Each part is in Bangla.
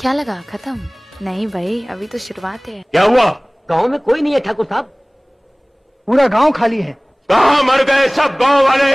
क्या लगा खत्म? नहीं भाई, अभी तो शुरुआत है। क्या हुआ? गांव में कोई नहीं है ठाकुर साहब, पूरा गांव खाली है। कहाँ मर गए सब गांव वाले?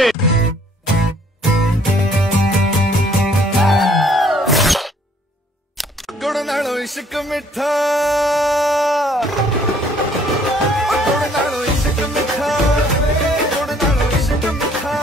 गुड़ नालो इश्क मिठा, गुड़ नालो इश्क मिठा, गुड़ नालो इश्क मिठा,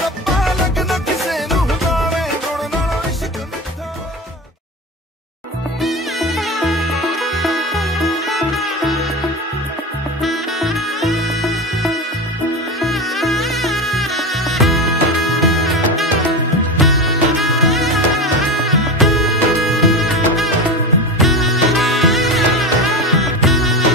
रब्बा लगना किसे नू जावे, गुड़ नालो इश्क मिठा।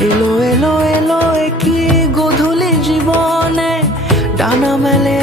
এলো এলো এলো একই গধূলি জীবনে, ডানা মেলে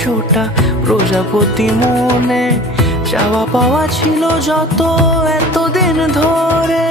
100টা প্রজাপতি মনে। চাওয়া পাওয়া ছিল যত এতদিন ধরে,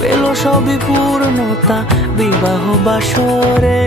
পেল সবই পূর্ণতা বিবাহ বাসরে।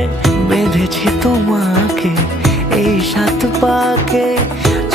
বেঁধেছি তোমাকে এই 7 পাকে,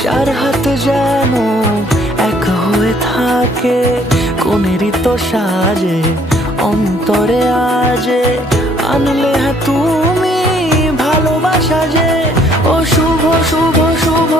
4 হাত যেন এক হয়ে থাকে। কোনেরই তো সাজে অন্তরে আজে, আনলে হ্যাঁ তুমি ভালোবাসা যে। ও শুভ শুভ শুভ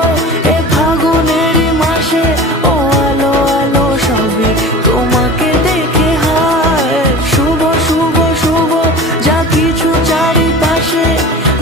এ ফাগুনেরই মাসে, ও আলো আলো সবই তোমাকে দেখে হায়। শুভ শুভ শুভ যা কিছু চারিপাশে,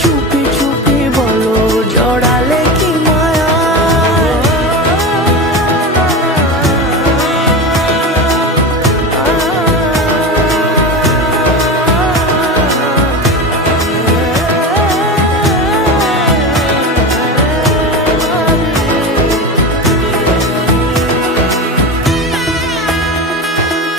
চুপি চুপি বলো জড়ালে কি মায়া।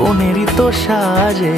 কোনেরই তো সাজে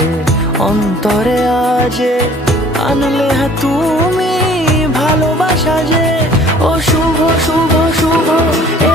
অন্তরে আজে, আনলে হ্যাঁ তুমি ভালোবাসা যে। ও শুভ শুভ শুভ এ